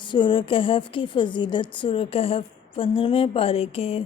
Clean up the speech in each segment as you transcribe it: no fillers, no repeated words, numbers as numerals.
سورہ کہف کی فضیلت۔ سورہ کہف 15ویں پارے کے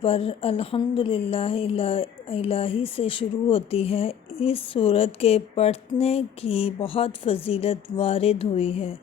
پر الحمدللہ الہی سے شروع ہوتی ہے۔ اس سورت کے پڑھنے کی بہت فضیلت وارد ہوئی ہے۔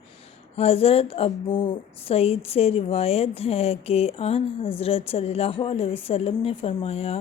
حضرت ابو سعید سے روایت ہے کہ آن حضرت صلی اللہ علیہ وسلم نے فرمایا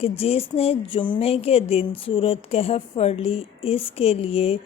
کہ جس نے جمعے کے دن سورۃ کہف پڑھ لی، اس کے لیے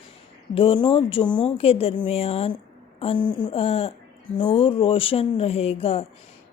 دونوں جمعوں کے درمیان نور روشن رہے گا،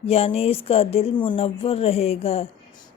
یعنی اس کا دل منور رہے گا،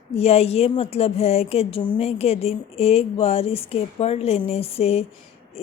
یا یہ مطلب ہے کہ جمعے کے دن ایک بار اس کے پڑھ لینے سے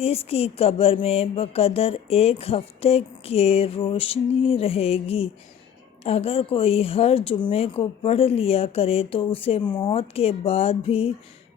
اس کی قبر میں بقدر ایک ہفتے کی روشنی رہے گی۔ اگر کوئی ہر جمعے کو پڑھ لیا کرے تو اسے موت کے بعد بھی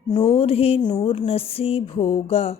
نور ہی نور نصیب ہوگا،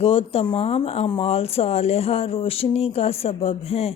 گو تمام اعمال صالحہ روشنی کا سبب ہیں۔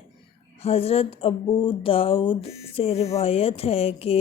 حضرت ابو داؤد سے روایت ہے کہ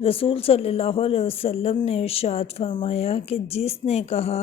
رسول صلی اللہ علیہ وسلم نے ارشاد فرمایا کہ جس نے کہا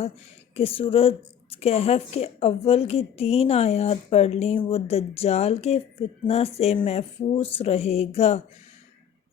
کہ سورۃ کہف کے اول کی 3 آیات پڑھ لیں، وہ دجال کے فتنہ سے محفوظ رہے گا۔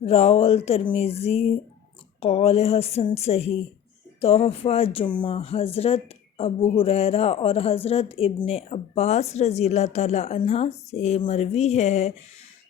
رواہ الترمذی، قول حسن صحیح۔ تحفہ جمعہ۔ حضرت ابو ہریرہ اور حضرت ابن عباس رضی اللہ تعالیٰ عنہ سے مروی ہے،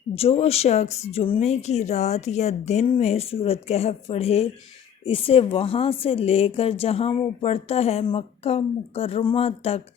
جو شخص جمعے کی رات یا دن میں سورۃ کہف پڑھے، اسے وہاں سے لے کر جہاں وہ پڑھتا ہے مکہ مکرمہ تک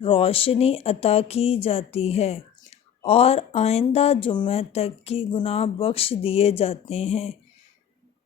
روشنی عطا کی جاتی ہے، اور آئندہ جمعہ تک کے گناہ بخش دیے جاتے ہیں،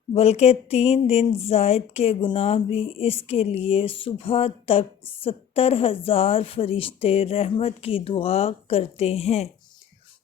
بلکہ 3 دن زائد کے گناہ بھی۔ اس کے لیے صبح تک 70,000 فرشتے رحمت کی دعا کرتے ہیں۔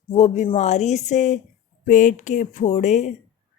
وہ بیماری سے، پیٹ کے پھوڑے،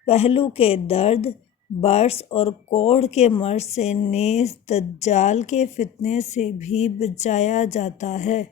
پہلو کے درد، برس اور کوڑھ کے مرض سے، نیز دجال کے فتنے سے بھی بچایا جاتا ہے۔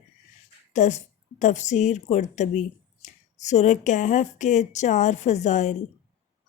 تفسیر قرطبی۔ سورہ کہف کے 4 فضائل۔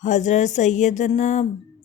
حضرت سیدنا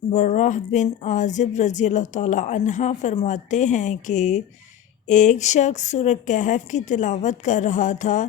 برہ بن عازب رضی اللہ تعالیٰ عنہ فرماتے ہیں کہ ایک شخص سورہ کہف کی تلاوت کر رہا تھا۔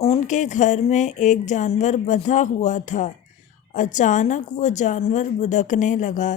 ان کے گھر میں ایک جانور بندھا ہوا تھا۔ اچانک وہ جانور بھڑکنے لگا۔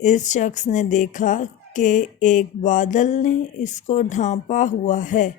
اس شخص نے دیکھا کہ ایک بادل نے اس کو ڈھانپا ہوا ہے۔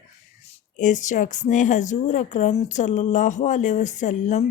اس شخص نے حضور اکرم صلی اللہ علیہ وسلم،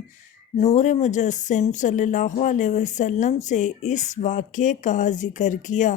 نور مجسم صلی اللہ علیہ وسلم سے اس واقعے کا ذکر کیا،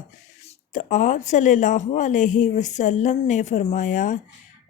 تو آپ صلی اللہ علیہ وسلم نے فرمایا،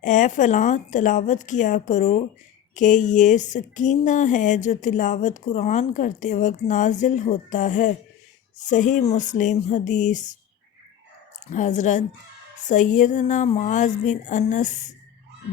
اے فلاں، تلاوت کیا کرو کہ یہ سکینہ ہے جو تلاوت قرآن کرتے وقت نازل ہوتا ہے۔ صحیح مسلم حدیث۔ حضرت سیدنا معاذ بن انس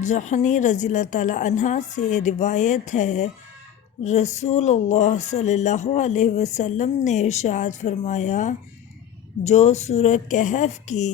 جہنی رضی اللہ تعالیٰ عنہ سے روایت ہے، رسول اللہ صلی اللہ علیہ وسلم نے ارشاد فرمایا، جو سورہ کہف کی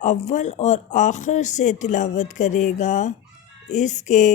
اول اور آخر سے تلاوت کرے گا، اس کے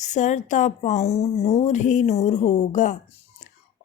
سر تا پاؤں نور ہی نور ہوگا،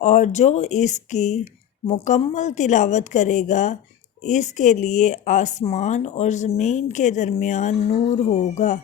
اور جو اس کی مکمل تلاوت کرے گا، اس کے لیے آسمان اور زمین کے درمیان نور ہوگا۔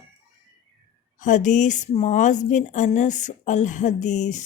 حدیث معاذ بن انس الحدیث۔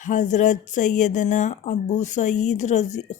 حضرت سیدنا ابو سعید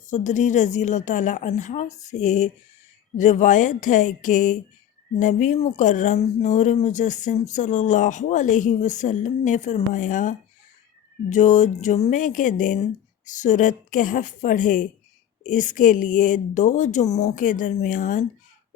خدری رضی اللہ تعالیٰ عنہ سے روایت ہے کہ نبی مکرم نور مجسم صلی اللہ علیہ وسلم نے فرمایا، جو جمعے کے دن سورۃ کہف پڑھے، اس کے لیے 2 جمعوں کے درمیان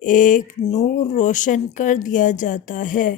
ایک نور روشن کر دیا جاتا ہے۔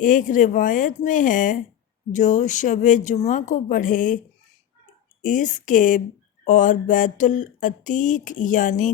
ایک روایت میں ہے، جو شب جمعہ کو پڑھے، اس کے اور بیت العتیق یعنی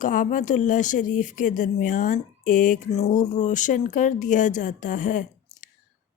کعبۃ اللہ شریف کے درمیان ایک نور روشن کر دیا جاتا ہے۔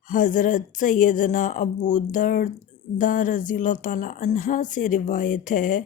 حضرت سیدنا ابو درداء رضی اللہ تعالیٰ عنہ سے روایت ہے،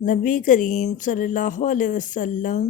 نبی کریم صلی اللہ علیہ وسلم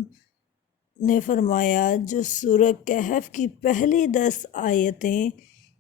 نے فرمایا، جو سورہ کہف کی پہلی 10 آیتیں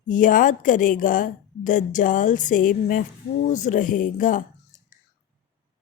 یاد کرے گا، دجال سے محفوظ رہے گا۔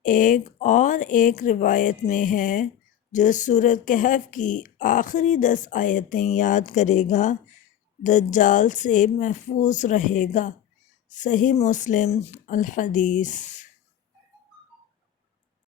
ایک روایت میں ہے، جو سورۃ کہف کی آخری 10 آیتیں یاد کرے گا دجال سے محفوظ رہے گا۔ صحیح مسلم الحدیث۔